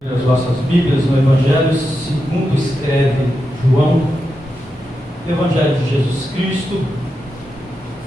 As vossas Bíblias no Evangelho segundo escreve João, Evangelho de Jesus Cristo,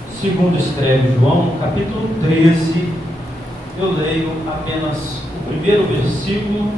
segundo escreve João, capítulo 13. Eu leio apenas o primeiro versículo.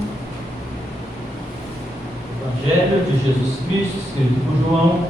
Evangelho de Jesus Cristo, escrito por João,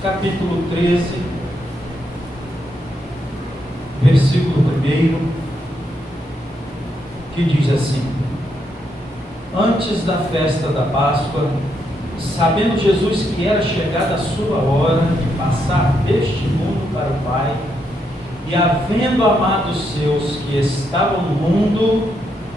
capítulo 13, versículo 1. Que diz assim: Antes da festa da Páscoa, sabendo Jesus que era chegada a sua hora de passar deste mundo para o Pai, e havendo amado os seus que estavam no mundo,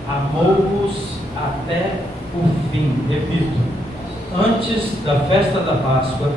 amou-os até o fim. Repito: antes da festa da Páscoa,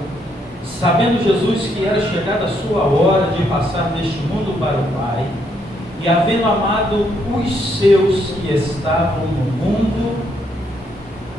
sabendo Jesus que era chegada a sua hora de passar deste mundo para o Pai, e havendo amado os seus que estavam no mundo,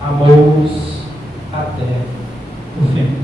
amou-os até o fim.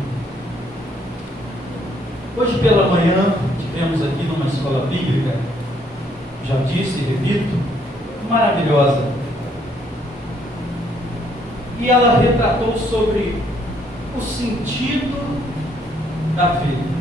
Hoje pela manhã tivemos aqui numa escola bíblica, já disse e repito, maravilhosa. E ela retratou sobre o sentido da vida.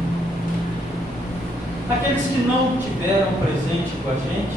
Aqueles que não tiveram presente com a gente,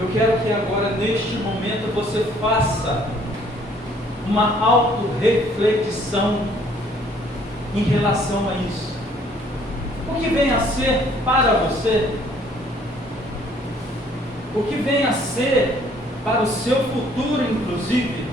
eu quero que agora, neste momento, você faça uma autorreflexão em relação a isso. O que vem a ser para você, o que vem a ser para o seu futuro, inclusive,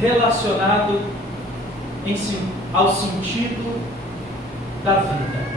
relacionado ao sentido da vida.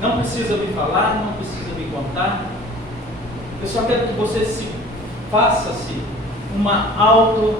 Não precisa me falar, não precisa me contar. Eu só quero que você faça-se uma autoanálise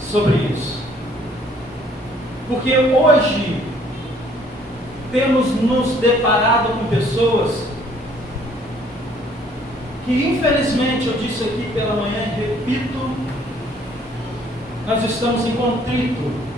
sobre isso. Porque hoje temos nos deparado com pessoas que, infelizmente, eu disse aqui pela manhã e repito, nós estamos em contrito.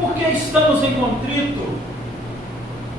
Por que estamos em contrito?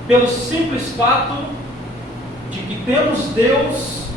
Pelo simples fato de que temos Deus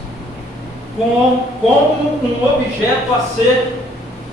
como um objeto a ser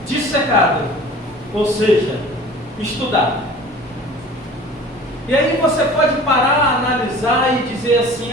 dissecado, ou seja, estudado. E aí você pode parar, analisar e dizer assim: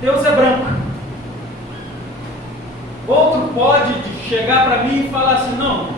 Deus é branco. Outro pode chegar para mim e falar assim: não,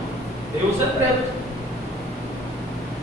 Deus é preto.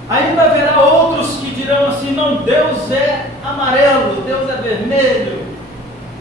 Ainda haverá outros que dirão assim: não, Deus é amarelo, Deus é vermelho,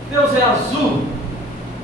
Deus é azul,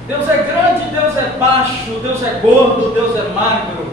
Deus é grande, Deus é baixo, Deus é gordo, Deus é magro.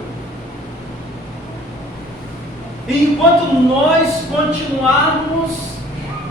E enquanto nós continuarmos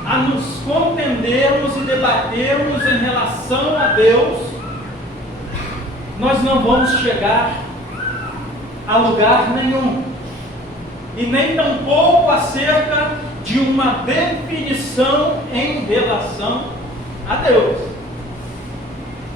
a nos contendermos e debatermos em relação a Deus, nós não vamos chegar a lugar nenhum. E nem tampouco acerca de uma definição em relação a Deus.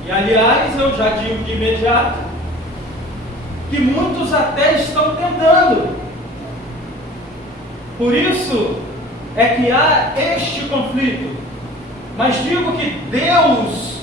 E aliás, eu já digo de imediato que muitos até estão tentando. Por isso é que há este conflito. Mas digo que Deus,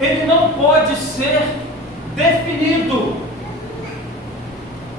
ele não pode ser definido.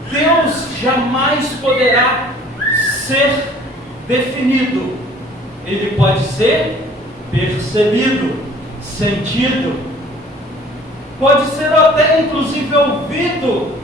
Deus jamais poderá ser definido. Ele pode ser percebido, sentido, pode ser até inclusive ouvido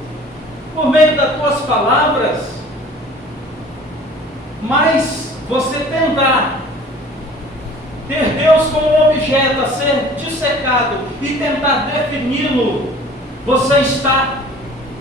por meio das tuas palavras. Mas você tentar ter Deus como um objeto a ser dissecado e tentar defini-lo, você está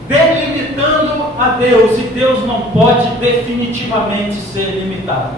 delimitando a Deus, e Deus não pode definitivamente ser limitado.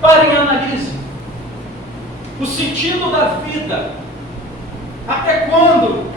Pare e analise o sentido da vida. Até quando?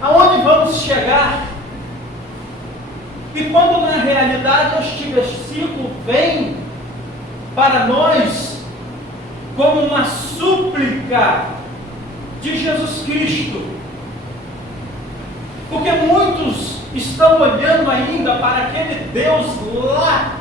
Aonde vamos chegar? E quando na realidade este versículo vem para nós como uma súplica de Jesus Cristo. Porque muitos estão olhando ainda para aquele Deus lá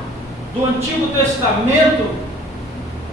do Antigo Testamento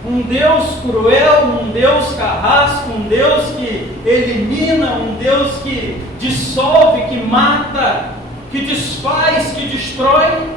Um Deus cruel, um Deus carrasco, um Deus que elimina, um Deus que dissolve, que mata, que desfaz, que destrói.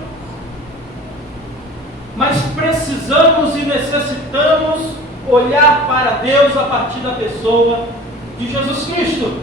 Mas precisamos e necessitamos olhar para Deus a partir da pessoa de Jesus Cristo.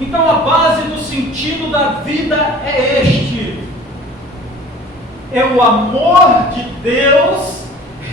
Então a base do sentido da vida é este: é o amor de Deus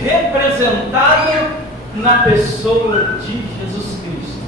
representado na pessoa de Jesus Cristo.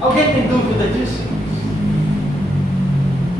Alguém tem dúvida disso?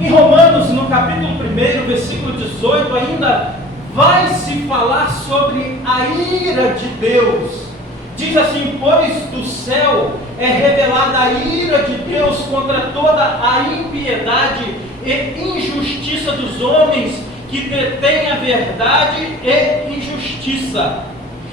Em Romanos, no capítulo 1, versículo 18, ainda vai se falar sobre a ira de Deus. Diz assim: pois do céu é revelada a ira de Deus contra toda a impiedade e injustiça dos homens que detêm a verdade e injustiça.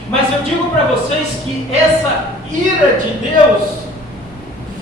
Mas eu digo para vocês que essa ira de Deus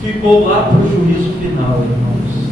ficou lá para o juízo final, irmãos.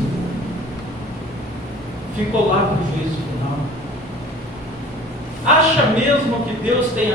Ficou lá para o juízo final. Acha mesmo que Deus tem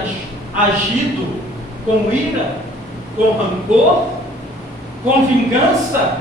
agido com ira, com rancor, com vingança?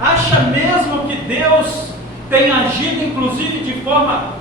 Acha mesmo que Deus tem agido inclusive de forma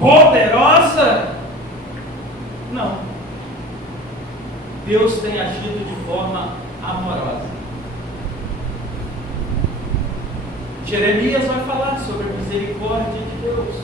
poderosa? Não. Deus tem agido de forma amorosa. Jeremias vai falar sobre a misericórdia de Deus.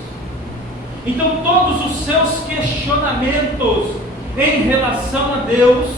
Então todos os seus questionamentos em relação a Deus,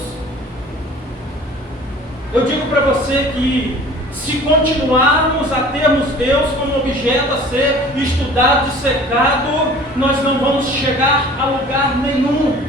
eu digo para você que se continuarmos a termos Deus como objeto a ser estudado, dissecado, nós não vamos chegar a lugar nenhum.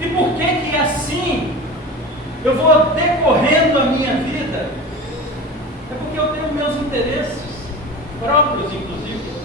E por que assim eu vou decorrendo a minha vida? É porque eu tenho meus interesses próprios, inclusive.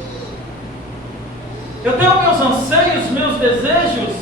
Eu tenho meus anseios, meus desejos.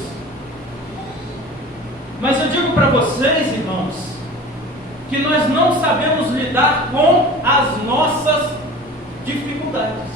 Mas eu digo para vocês, irmãos, que nós não sabemos lidar com as nossas dificuldades.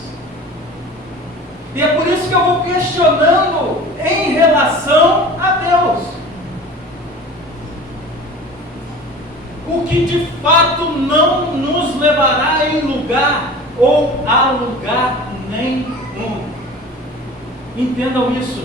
E é por isso que eu vou questionando em relação a Deus. O que de fato não nos levará em lugar ou a lugar nenhum. Entendam isso.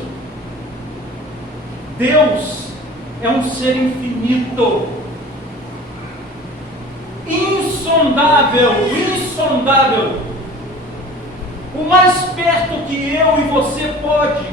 Deus é um ser infinito, insondável, insondável. O mais perto que eu e você pode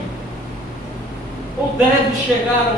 ou deve chegar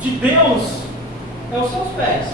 de Deus é os seus pés.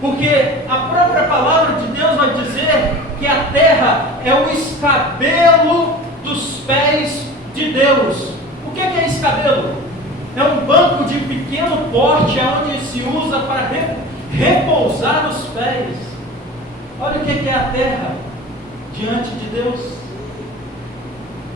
Porque a própria palavra de Deus vai dizer que a terra é o escabelo dos pés de Deus. O que é escabelo? É um banco de pequeno porte onde se usa para repousar os pés. Olha o que é a terra diante de Deus.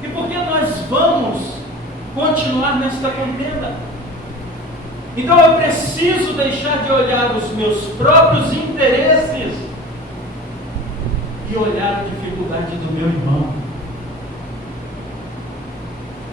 E por que nós vamos continuar nesta contenda? Então eu preciso deixar de olhar os meus próprios interesses e olhar a dificuldade do meu irmão.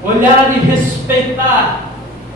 Olhar e respeitar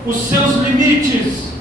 os seus limites.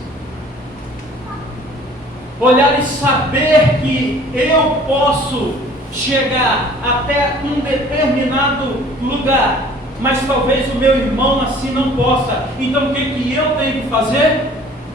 Olhar e saber que eu posso chegar até um determinado lugar, mas talvez o meu irmão assim não possa. Então o que eu tenho que fazer?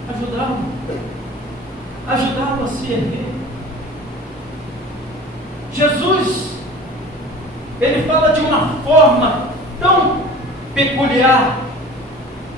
Ajudá-lo. Ajudá-lo a se erguer. Jesus, ele fala de uma forma tão peculiar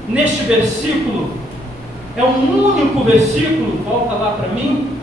neste versículo. É um único versículo, volta lá para mim.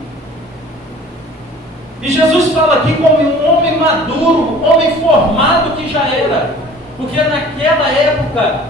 E Jesus fala aqui como um homem maduro, homem formado que já era. Porque naquela época,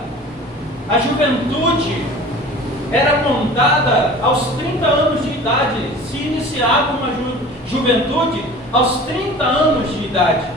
a juventude era contada aos 30 anos de idade. Se iniciava uma juventude aos 30 anos de idade.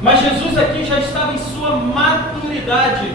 Mas Jesus aqui já estava em sua maturidade,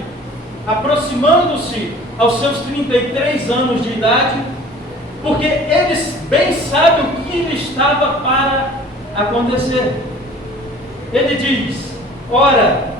aproximando-se aos seus 33 anos de idade, porque ele bem sabe o que lhe estava para acontecer. Ele diz: ora,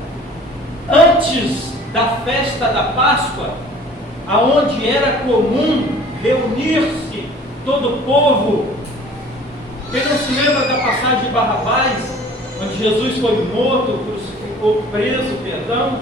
antes da festa da Páscoa, aonde era comum reunir-se todo o povo. Quem não se lembra da passagem de Barrabás, onde Jesus foi morto, ou preso, perdão?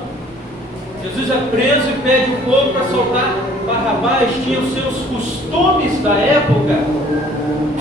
Jesus é preso e pede o povo para soltar Barrabás. Tinha os seus costumes da época,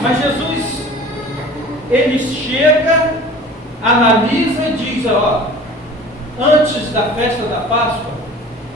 mas Jesus, ele chega, analisa e diz: ó, antes da festa da Páscoa,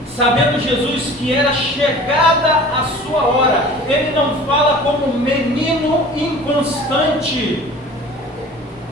sabendo Jesus que era chegada a sua hora, ele não fala como menino inconstante,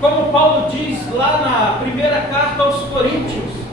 como Paulo diz lá na primeira carta aos Coríntios.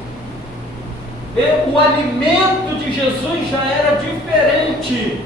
O alimento de Jesus já era diferente.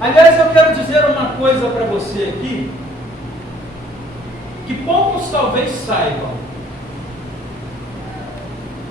Aliás, eu quero dizer uma coisa para você aqui, que poucos talvez saibam.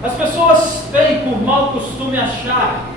As pessoas têm por mau costume achar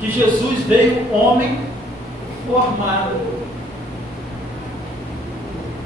que Jesus veio homem formado.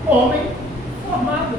Homem formado.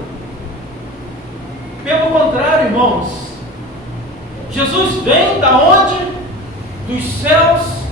Pelo contrário, irmãos, Jesus vem da onde? Dos céus.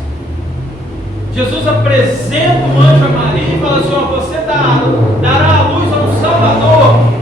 Jesus apresenta o anjo a Maria e fala assim: ó, você dará à luz a um Salvador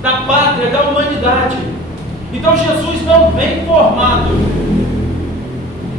da pátria, da humanidade. Então Jesus não vem formado.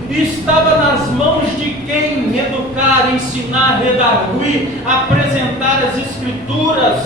E estava nas mãos de quem educar, ensinar, redarguir, apresentar as Escrituras,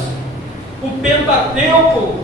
o Pentateuco,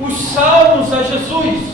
os Salmos a Jesus?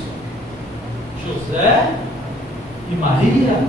José e Maria.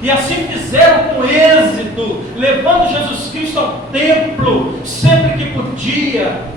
E assim fizeram com êxito, levando Jesus Cristo ao templo sempre que podia.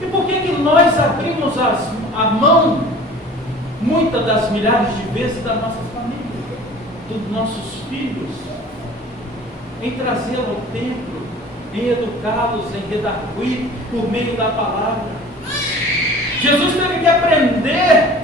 E por que nós abrimos a mão, muitas das milhares de vezes, da nossa família, dos nossos filhos, em trazê-los ao templo, em educá-los, em redarguir por meio da palavra? Jesus teve que aprender,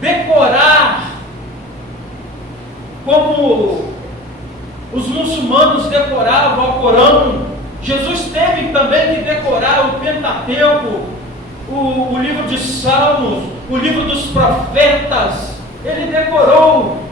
decorar, como os muçulmanos decoravam o Corão. Jesus teve também que decorar o Pentateuco, o livro de Salmos, o livro dos profetas. Ele decorou.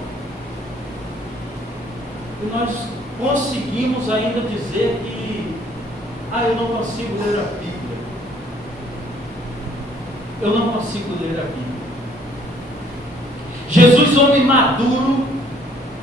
E nós conseguimos ainda dizer que eu não consigo ler a Bíblia. Eu não consigo ler a Bíblia. Jesus, homem maduro,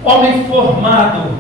homem formado,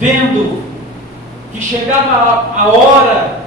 vendo que chegava a hora,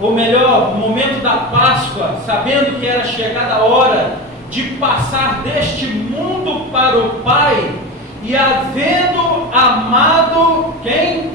ou melhor, o momento da Páscoa, sabendo que era chegada a hora de passar deste mundo para o Pai, e havendo amado quem?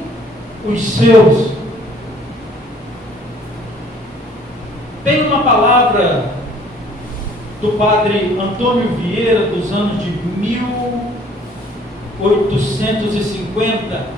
Os seus. Tem uma palavra do padre Antônio Vieira, dos anos de 1850,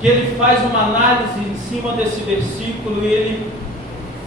que ele faz uma análise em cima desse versículo e ele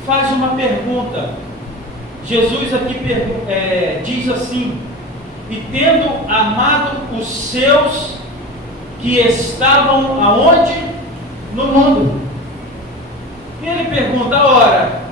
faz uma pergunta. Jesus aqui diz assim: e tendo amado os seus que estavam aonde? No mundo. E ele pergunta: ora,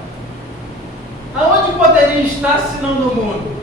aonde poderia estar se não no mundo?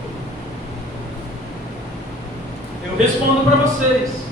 Eu respondo para vocês: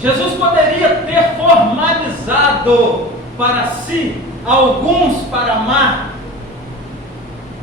Jesus poderia ter formalizado para si alguns para amar.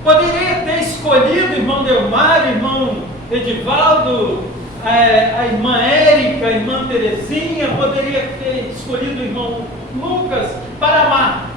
Poderia ter escolhido irmão Delmar, irmão Edivaldo, a irmã Érica, a irmã Terezinha, poderia ter escolhido o irmão Lucas para amar.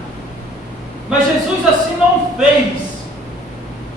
Mas Jesus assim não fez.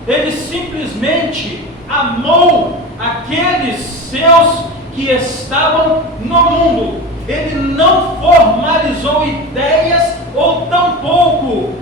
Ele simplesmente amou aqueles seus que estavam no mundo. Ele não formalizou ideias, ou tampouco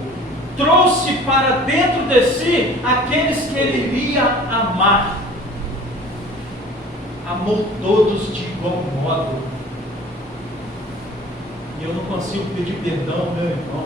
trouxe para dentro de si aqueles que ele iria amar. Amou todos de igual modo. E eu não consigo pedir perdão, meu irmão.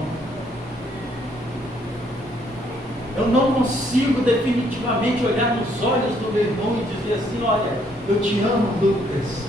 Eu não consigo definitivamente olhar nos olhos do meu irmão e dizer assim: olha, eu te amo, Lucas.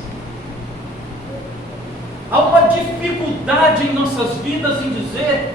Há uma dificuldade em nossas vidas em dizer: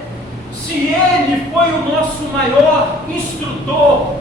Se Ele foi o nosso maior instrutor,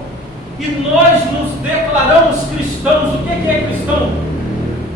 e nós nos declaramos cristãos, o que é cristão?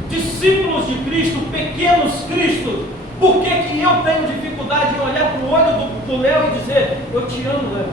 Discípulos de Cristo, pequenos Cristos. Por que eu tenho dificuldade em olhar para o olho do Léo e dizer, eu te amo, Léo?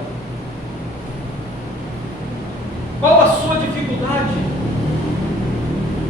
Qual a sua dificuldade?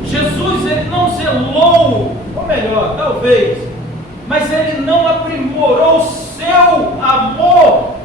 Jesus, Ele não zelou, ou melhor, talvez, mas Ele não aprimorou o seu amor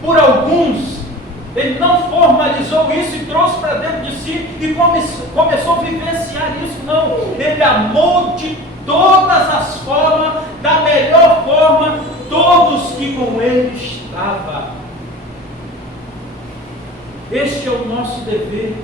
por alguns. Ele não formalizou isso e trouxe para dentro de si e começou a vivenciar isso, não. Ele amou de todas as formas, da melhor forma, todos que com Ele estavam. Este é o nosso dever.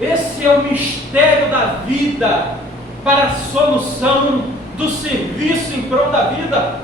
Esse é o mistério da vida para a solução do serviço em prol da vida.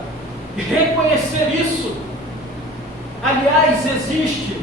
Reconhecer isso. Aliás, existe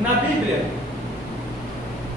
na Bíblia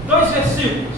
2 versículos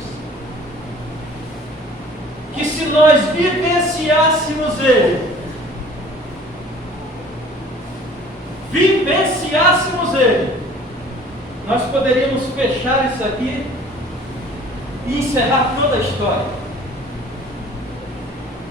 que, se nós vivenciássemos ele, nós poderíamos fechar isso aqui e encerrar toda a história.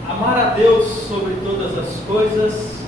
Amar a Deus sobre todas as coisas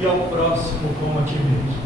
e ao próximo como a ti mesmo.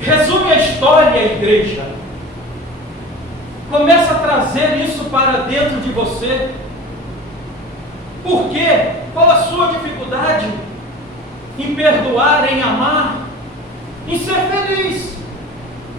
Resume a história, igreja. Começa a trazer isso para dentro de você. Por quê? Qual a sua dificuldade em perdoar, em amar, em ser feliz?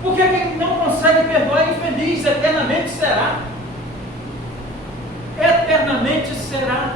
Porque quem não consegue perdoar é infeliz, eternamente será. Eternamente será.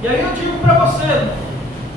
E aí eu digo para você,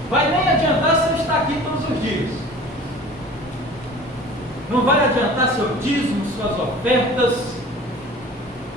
vai nem adiantar você estar aqui todos os dias. Não vai adiantar seu dízimo, suas ofertas.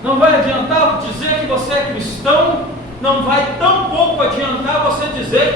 Não vai adiantar dizer que você é cristão. Não vai tão pouco adiantar você dizer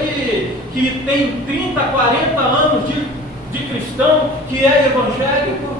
que tem 30, 40 anos de cristão, que é evangélico,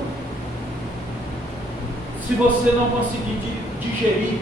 se você não conseguir digerir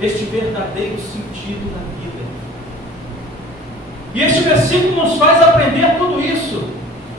este verdadeiro sentido da vida. E este versículo nos faz aprender tudo isso.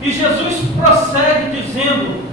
E Jesus prossegue dizendo,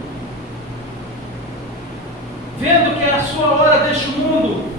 vendo que é a sua hora deste mundo,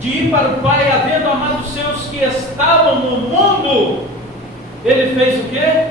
de ir para o Pai, havendo amado os seus que estavam no mundo, Ele fez o quê?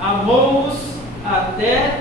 Amou-os até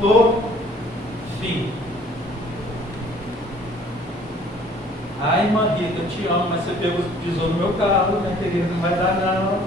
o fim. Ai, irmã Rita, eu te amo, mas você pisou no meu carro, minha querida, não vai dar não.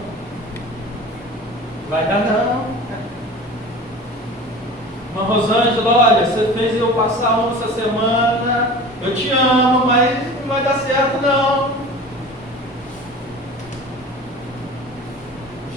Vai dar não. Irmã Rosângela, olha, você fez eu passar uma essa semana, eu te amo, mas não vai dar certo não.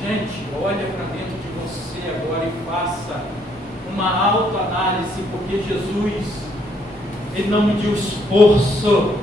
Gente, olha para dentro de você agora e faça uma autoanálise, porque Jesus, Ele não mediu esforço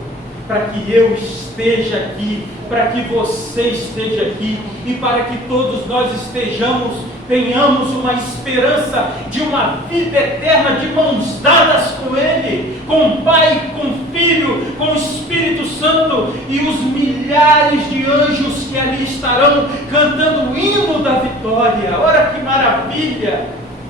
para que eu esteja aqui, para que você esteja aqui e para que todos nós tenhamos uma esperança de uma vida eterna de mãos dadas com Ele, com o Pai, com o Filho, com o Espírito Santo e os milhares de anjos que ali estarão cantando o hino da vitória. Olha que maravilha!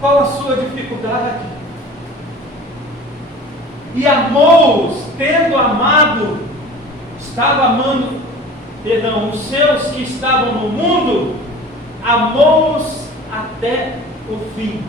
Qual a sua dificuldade? E amou-os, tendo amado, estava amando, os seus que estavam no mundo, amou-os até o fim.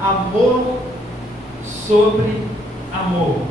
Amor sobre amor.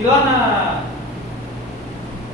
E lá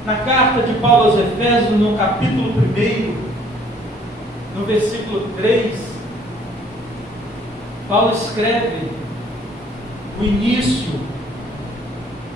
na carta de Paulo aos Efésios, no capítulo 1, no versículo 3, Paulo escreve o início,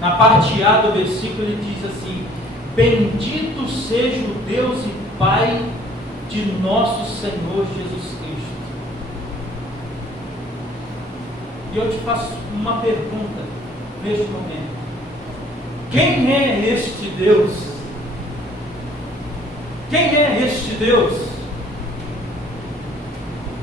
na parte A do versículo, ele diz assim: bendito seja o Deus e Pai de nosso Senhor Jesus Cristo. E eu te faço uma pergunta neste momento: quem é este Deus? Quem é este Deus?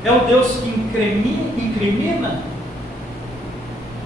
É o Deus que incrimina?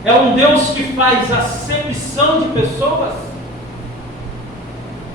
É um Deus que faz acepção de pessoas?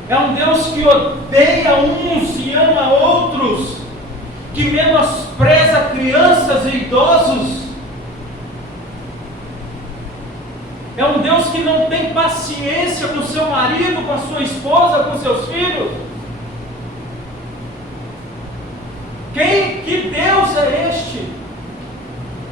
É um Deus que odeia uns e ama outros, que menospreza crianças e idosos. É um Deus que não tem paciência com seu marido, com a sua esposa, com seus filhos. Que Deus é este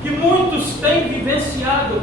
que muitos têm vivenciado?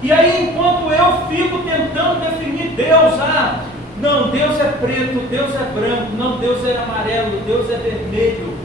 E aí, enquanto eu fico tentando definir Deus, não, Deus é preto, Deus é branco, não, Deus é amarelo, Deus é vermelho,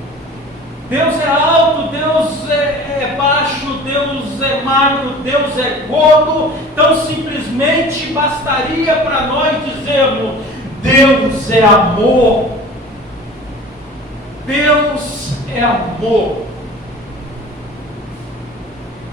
Deus é alto, Deus é baixo, Deus é magro, Deus é gordo. Então simplesmente bastaria para nós dizermos: Deus é amor. Deus é amor.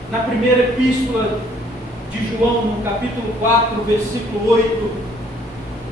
Na primeira epístola de João, no capítulo 4, versículo 8,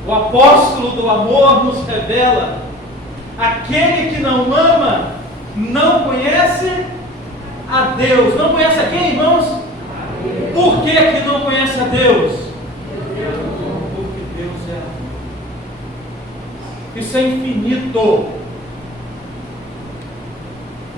o apóstolo do amor nos revela: aquele que não ama não conhece a Deus. Não conhece a quem, irmãos? Por que não conhece a Deus? Porque Deus é amor. Isso é infinito.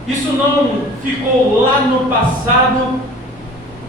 Isso não ficou lá no passado,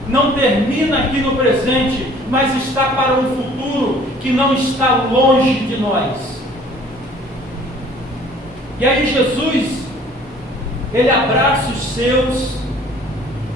não termina aqui no presente, mas está para um futuro que não está longe de nós. E aí Jesus, Ele abraça os seus,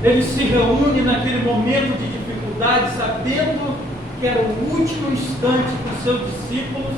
Ele se reúne naquele momento de dificuldade, sabendo que era o último instante para os seus discípulos,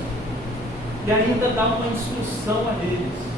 e ainda dá uma instrução a eles.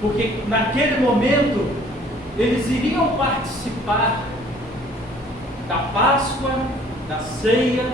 Porque naquele momento, eles iriam participar da Páscoa, da ceia,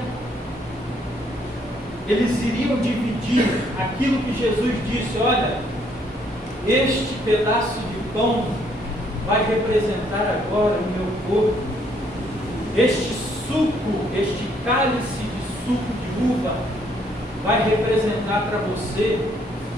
eles iriam dividir aquilo que Jesus disse: olha, este pedaço de pão vai representar agora o meu corpo, este suco, este cálice de suco de uva, vai representar para você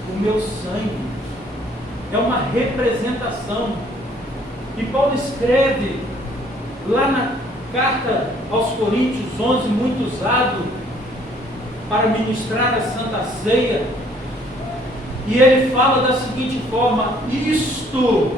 o meu sangue. É uma representação. E Paulo escreve lá na carta aos Coríntios 11, muito usado para ministrar a Santa Ceia, e ele fala da seguinte forma: isto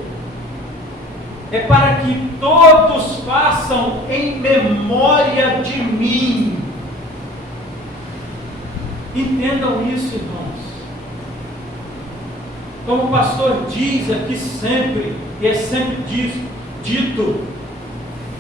é para que todos façam em memória de mim. Entendam isso, irmãos. Como o pastor diz aqui sempre, e é sempre dito,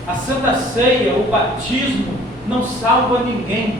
a Santa Ceia, o batismo, não salva ninguém.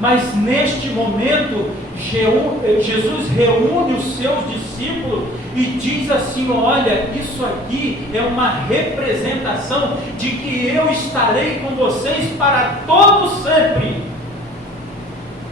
Mas neste momento, Jesus reúne os seus discípulos e diz assim: olha, isso aqui é uma representação de que eu estarei com vocês para todo sempre.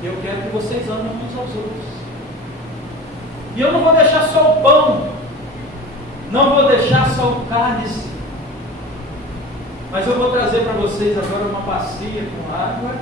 Eu quero que vocês amem uns aos outros. E eu não vou deixar só o pão, não vou deixar só o cálice, mas eu vou trazer para vocês agora uma bacia com água.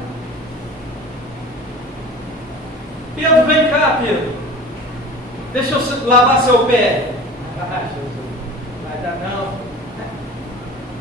Pedro, vem cá, Pedro, deixa eu lavar seu pé. Ah, Jesus, não vai dar não.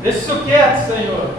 Deixa isso quieto, Senhor,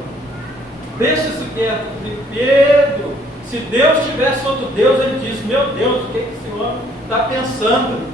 deixa isso quieto. Pedro, se Deus tivesse outro Deus, ele disse: meu Deus, o que esse homem está pensando?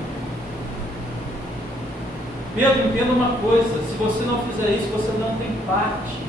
Pedro, entenda uma coisa: se você não fizer isso, você não tem parte.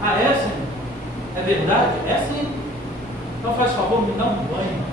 Ah, é, Senhor? É verdade? É sim. Então faz favor, me dá um banho.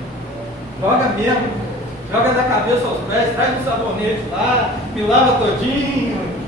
Joga mesmo. Joga da cabeça aos pés, traz um sabonete lá, me lava todinho.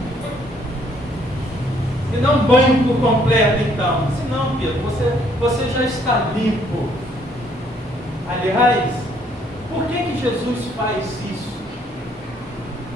E dá um banho por completo, então. Se não, Pedro, você já está limpo. Aliás, por que Jesus faz isso?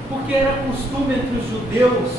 Porque era costume entre os judeus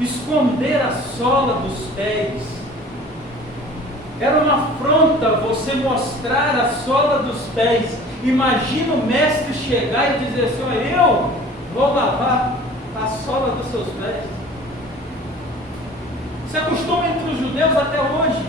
esconder a sola dos pés. Era uma afronta você mostrar a sola dos pés. Imagina o mestre chegar e dizer assim: olha, eu vou lavar a sola dos seus pés. Isso é costume entre os judeus até hoje.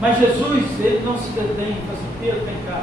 Mas Jesus, ele não se detém e fala assim: Pedro, vem cá,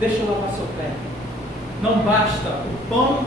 deixa eu lavar seu pé. Não basta o pão,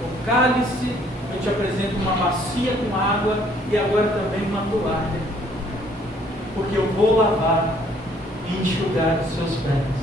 o cálice, eu te apresento uma bacia com água e agora também uma toalha, porque eu vou lavar e enxugar os seus pés.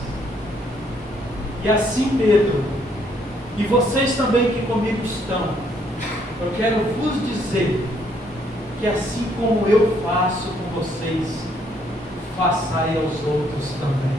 E assim, Pedro, e vocês também que comigo estão, eu quero vos dizer que assim como eu faço com vocês, façai aos outros também.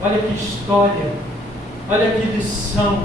Olha que história, olha que lição.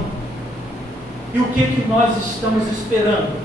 E o que nós estamos esperando?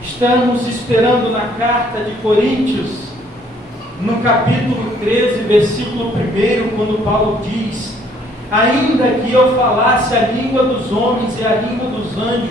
Estamos esperando na carta de Coríntios, no capítulo 13, versículo 1, quando Paulo diz: ainda que eu falasse a língua dos homens e a língua dos anjos,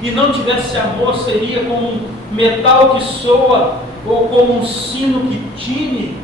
e não tivesse amor, seria como um metal que soa, ou como um sino que tine.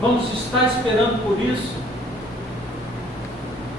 Vamos estar esperando por isso?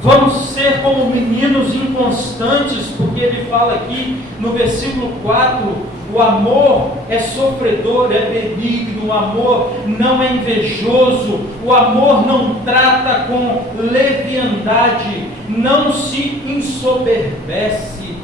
Vamos ser como meninos inconstantes, porque ele fala aqui no versículo 4, o amor é sofredor, é benigno, o amor não é invejoso, o amor não trata com leviandade, não se ensoberbece.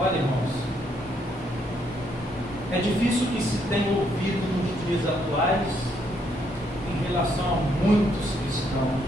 Olha, irmãos, é difícil que se tenha ouvido nos dias atuais em relação a muitos cristãos,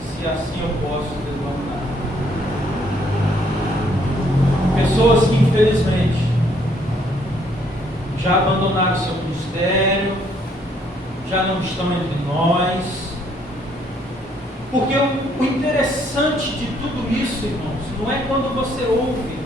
se assim eu posso levantar. Pessoas que infelizmente já abandonaram seu ministério, já não estão entre nós, porque o interessante de tudo isso, irmãos, não é quando você ouve.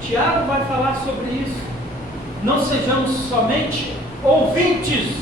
Tiago vai falar sobre isso. Não sejamos somente ouvintes,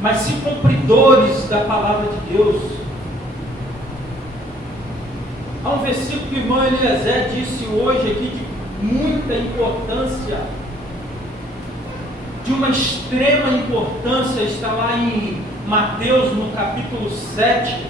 mas sim cumpridores da palavra de Deus. Há um versículo que o irmão Eliezer disse hoje aqui de muita importância, de uma extrema importância, está lá em Mateus, no capítulo 7,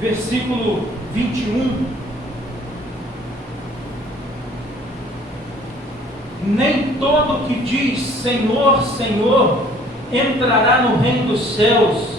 versículo 21. Nem todo que diz Senhor, Senhor, entrará no reino dos céus,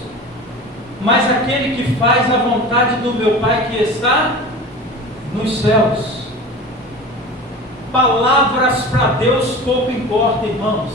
mas aquele que faz a vontade do meu Pai que está nos céus. Palavras para Deus pouco importa, irmãos.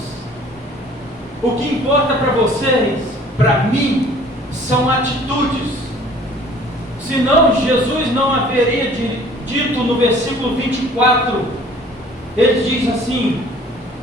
O que importa para vocês, para mim, são atitudes. Senão Jesus não haveria dito no versículo 24, ele diz assim: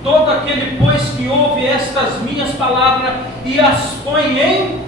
todo aquele, pois, que ouve estas minhas palavras e as põe em,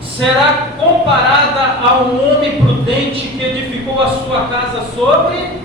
será comparada a um homem prudente que edificou a sua casa sobre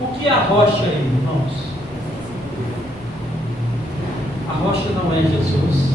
o que é a rocha aí, irmãos? A rocha não é Jesus.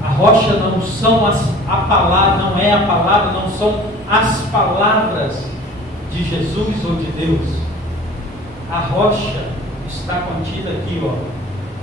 A rocha não são a palavra, não é a palavra, não são as palavras de Jesus ou de Deus. A rocha está contida aqui, ó.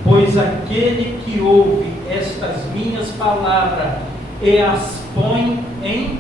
Pois aquele que ouve estas minhas palavras e as põe em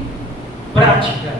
prática,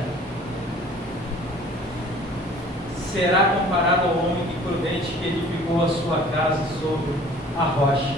será comparado ao homem prudente que edificou a sua casa sobre a rocha.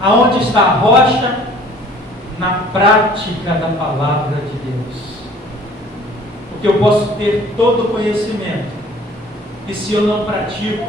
Aonde está a rocha? Na prática da palavra de Deus. Porque eu posso ter todo o conhecimento, e se eu não pratico,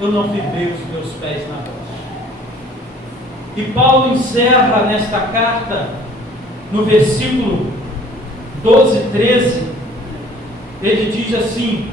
eu não firmei os meus pés na rocha. E Paulo encerra nesta carta, no versículo 12, 13, ele diz assim: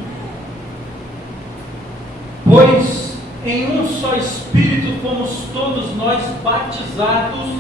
pois em um só Espírito fomos todos nós batizados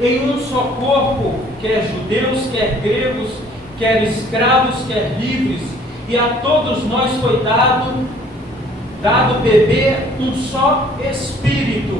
em um só corpo, quer judeus, quer gregos, quer escravos, quer livres, e a todos nós foi dado beber um só Espírito.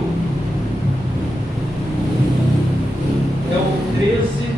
É o 13,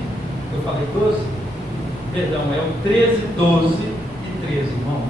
eu falei 12? Perdão, é o 13, 12 e 13, irmão.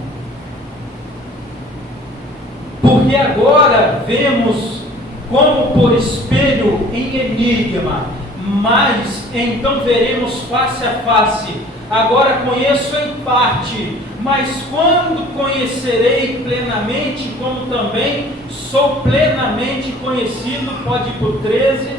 Porque agora vemos como por espelho em enigma, mas então veremos face a face. Agora conheço em parte, mas quando conhecerei plenamente, como também sou plenamente conhecido. Pode ir para o 13.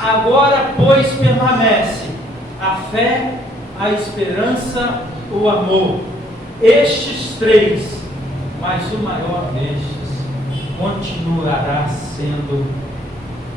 Agora, pois, permanece a fé, a esperança, o amor. Estes três, mas o maior destes continuará sendo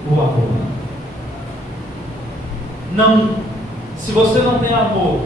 o amor. Não, se você não tem amor,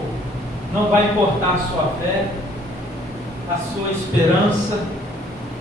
não vai importar a sua fé, a sua esperança,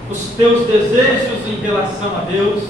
os teus desejos em relação a Deus,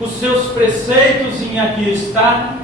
os seus preceitos em aqui estar,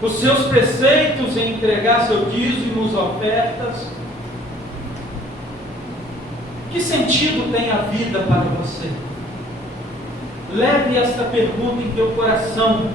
os seus preceitos em entregar seus dízimos, ofertas. Que sentido tem a vida para você? Leve esta pergunta em teu coração.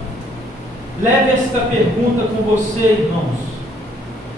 Leve esta pergunta com você, irmãos,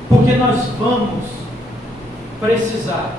porque nós vamos precisar,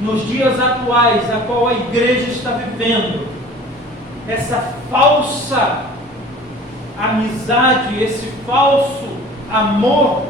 nos dias atuais, a qual a igreja está vivendo, essa falsa amizade, esse falso amor,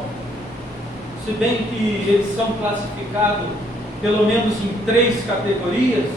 se bem que eles são classificados pelo menos em 3 categorias,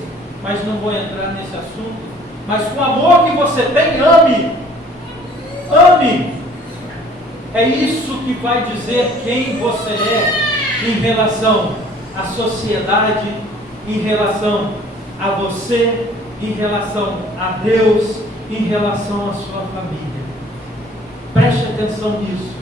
mas não vou entrar nesse assunto. Mas com o amor que você tem, ame. Ame. É isso que vai dizer quem você é em relação à sociedade, em relação a você, em relação a Deus, em relação à sua família. Preste atenção nisso.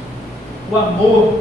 O amor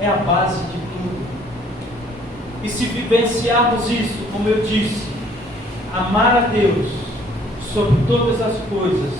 é a base de tudo. E se vivenciarmos isso, como eu disse, amar a Deus sobre todas as coisas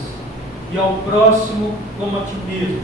e ao próximo como a ti mesmo,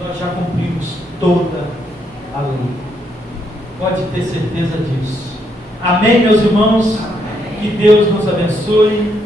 nós já cumprimos toda a lei. Pode ter certeza disso. Amém, meus irmãos? Amém. Que Deus nos abençoe.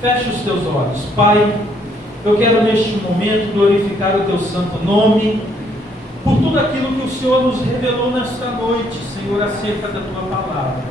Feche os teus olhos. Pai, eu quero neste momento glorificar o teu santo nome por tudo aquilo que o Senhor nos revelou nesta noite, Senhor, acerca da tua palavra.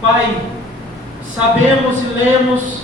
Pai, sabemos e lemos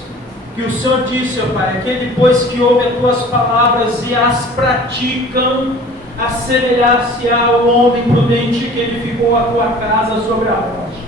que o Senhor disse, ó Pai, aquele depois que ouve as tuas palavras e as praticam, assemelhar-se-á ao homem prudente que edificou a tua casa sobre a rocha.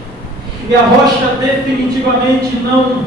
E a rocha definitivamente não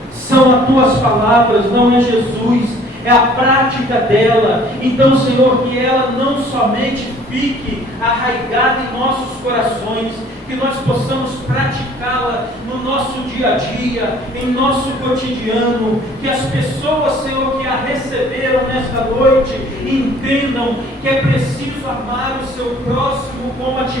são as tuas palavras, não é Jesus, é a prática dela. Então, Senhor, que ela não somente fique arraigada em nossos corações, que nós possamos praticá-la no nosso dia a dia, em nosso cotidiano, que as pessoas, Senhor, que a receberam nesta noite, entendam que é preciso amar o seu próximo como a ti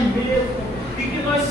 mesmo, e que nós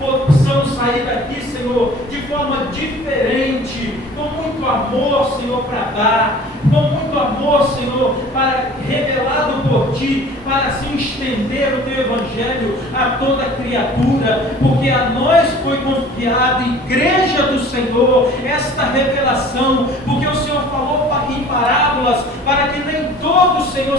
possamos sair daqui, Senhor, de forma diferente, com muito amor, Senhor, para dar, com muito amor, Senhor, para revelado por Ti, para assim estender o Teu Evangelho a toda criatura, porque a nós foi confiada, Igreja do Senhor, esta revelação, porque o Senhor falou em parábolas, para que nem todo o Senhor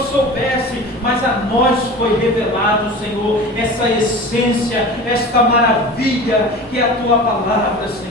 soubesse, mas a nós foi revelado, Senhor, essa essência, esta maravilha que é a Tua palavra, Senhor.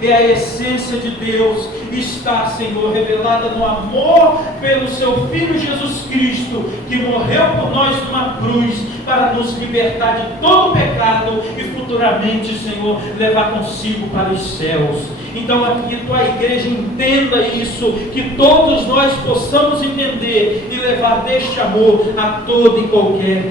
É a essência de Deus, está, Senhor, revelada no amor pelo Seu Filho Jesus Cristo, que morreu por nós numa cruz, para nos libertar de todo pecado e futuramente, Senhor, levar consigo para os céus. Então, que Tua igreja entenda isso, que todos nós possamos entender e levar deste amor a toda e qualquer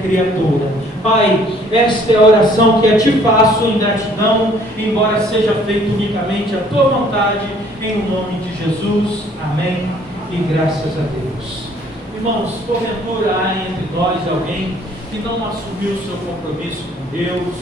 criatura. Pai, esta é a oração que eu te faço em gratidão, embora seja feita unicamente a Tua vontade, em nome de Jesus. Amém e graças a Deus. Irmãos, porventura há entre nós alguém que não assumiu o seu compromisso com Deus,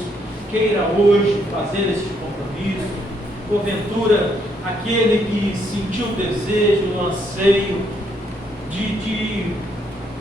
queira hoje fazer este compromisso, porventura aquele que sentiu o desejo, o anseio de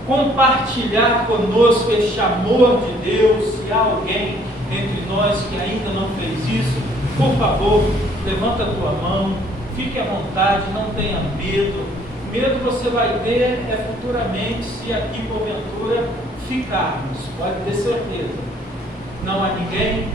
compartilhar conosco este amor de Deus. Se há alguém entre nós que ainda não fez isso, por favor, levanta a tua mão, fique à vontade, não tenha medo. Medo você vai ter futuramente, se aqui porventura ficarmos, pode ter certeza. Não há ninguém.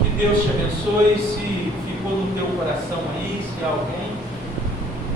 Que Deus te abençoe. Se ficou no teu coração aí, se há alguém,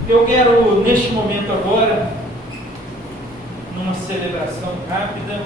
eu quero neste momento agora, numa celebração rápida,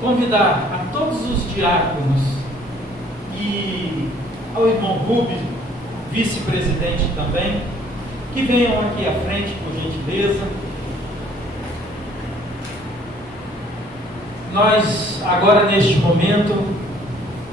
convidar a todos os diáconos e ao irmão Rubens, vice-presidente também, que venham aqui à frente, por gentileza. Nós, agora neste momento,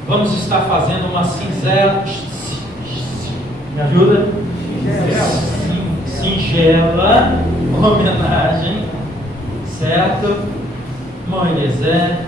vamos estar fazendo uma singela. Me ajuda? Singela homenagem, certo? Irmão Eliezer.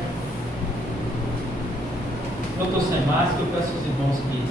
Eu estou sem máscara, eu peço aos irmãos que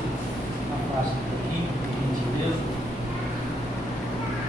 afastem um pouquinho, por gentileza.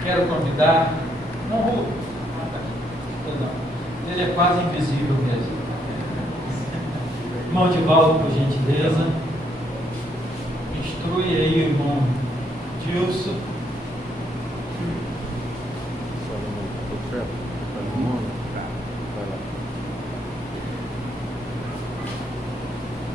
Quero convidar. Não, perdão. Ele é quase invisível mesmo. Irmão Divaldo, por gentileza. Instrui aí o irmão Dilson.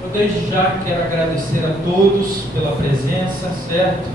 Eu desde já quero agradecer a todos pela presença, certo?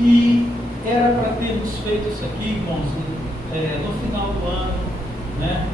E era para termos feito isso aqui, irmãos, no final do ano, né?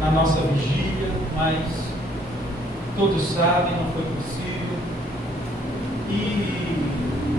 Na nossa vigília, mas todos sabem, não foi possível. E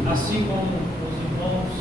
assim como os irmãos,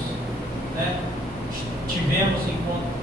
né, tivemos em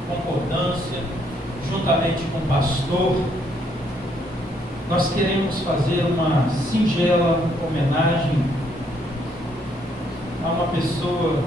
concordância, juntamente com o pastor, nós queremos fazer uma singela homenagem a uma pessoa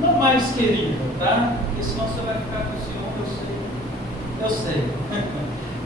não mais querida, tá? Porque senão você vai ficar com o Senhor, eu sei.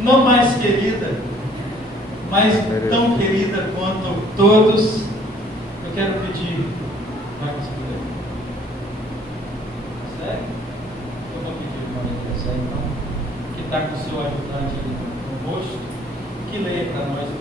Não mais querida, mas tão querida quanto todos. Eu quero pedir, Marcos, consegue? Eu vou pedir para ele, então, que está com o seu ajudante ali no rosto, que leia para nós o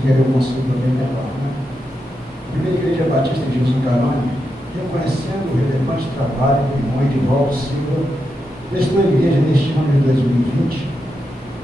que quero o conselho também levar, né? Primeira Igreja Batista de Jesus Carone, reconhecendo o relevante trabalho do irmão Edivaldo Silva, prestou a igreja neste ano de 2020,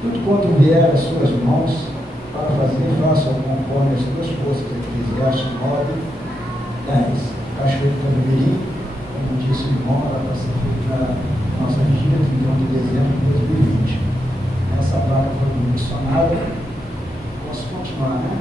tudo quanto vier às suas mãos, para fazer faça conforme as suas forças, Eclesiastes 9, 10. Cachoeiro Mirim, como disse o irmão, ela vai ser feita na nossa vigília, 31 de dezembro de 2020. Essa placa foi mencionada. Posso continuar, né?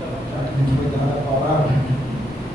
Já que me foi dada a palavra,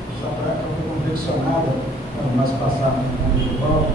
essa placa foi confeccionada para nós passarmos no Edivaldo.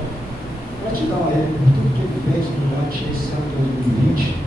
Gratidão a ele por tudo que ele fez durante esse ano de 2020,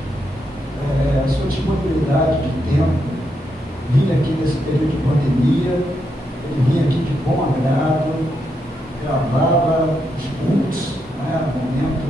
a sua disponibilidade de tempo, vir aqui nesse período de pandemia, ele vinha aqui de bom agrado, gravava os cultos, né, no momento,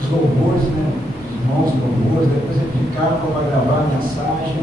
os louvores, né, os irmãos louvores, depois ele ficava para gravar a mensagem,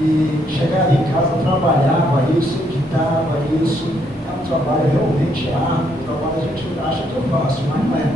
e chegava em casa, trabalhava isso, editava isso. É um trabalho realmente árduo, um trabalho a gente acha que é fácil, mas não é.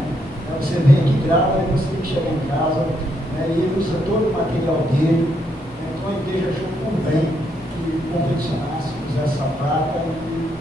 Você vem aqui, grava, e você tem que chegar em casa, né, e ele usa todo o material dele. Então a igreja achou por bem que confeccionássemos essa placa e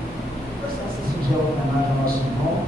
prestasse essa singela homenagem ao nosso irmão.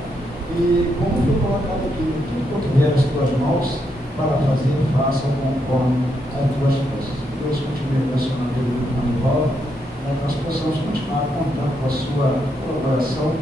E como foi colocado aqui, tudo quanto vier às tuas mãos para fazer, faça conforme as tuas forças. Deus continue relacionando ele com o Edivaldo, para que nós possamos continuar contando com a sua colaboração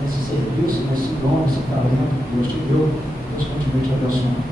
nesse serviço, nesse dom, nesse talento que Deus te deu. Deus continue te abençoando.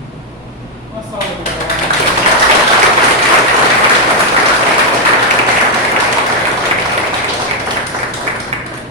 Uma salva de palmas.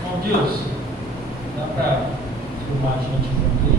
Bom, Deus, dá para filmar a gente aqui?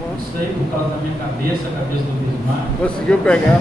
Não sei, por causa da minha cabeça, a cabeça do Bismarck. Conseguiu pegar?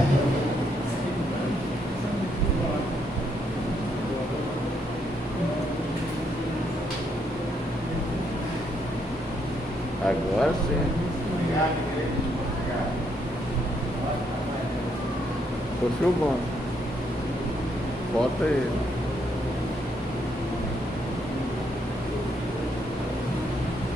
Agora sim. Tô filmando. Bota ele.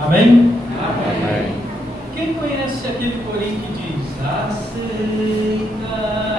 Amém? Amém. Quem conhece aquele corinho que diz: aceita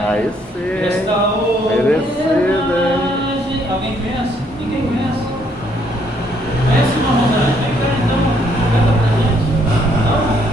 Aí sim. esta Merecida. homenagem? Alguém conhece? Ninguém conhece? Conhece uma homenagem? Vem cá então, canta pra gente. Não?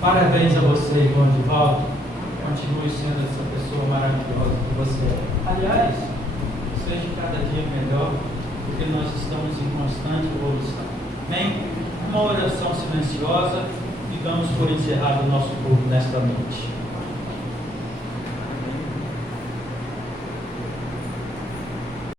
Parabéns a você, irmão Divaldo. Continue sendo essa pessoa maravilhosa que você é. Aliás, seja cada dia melhor, porque nós estamos em constante evolução. Amém? Uma oração silenciosa e damos por encerrado o nosso culto nesta noite.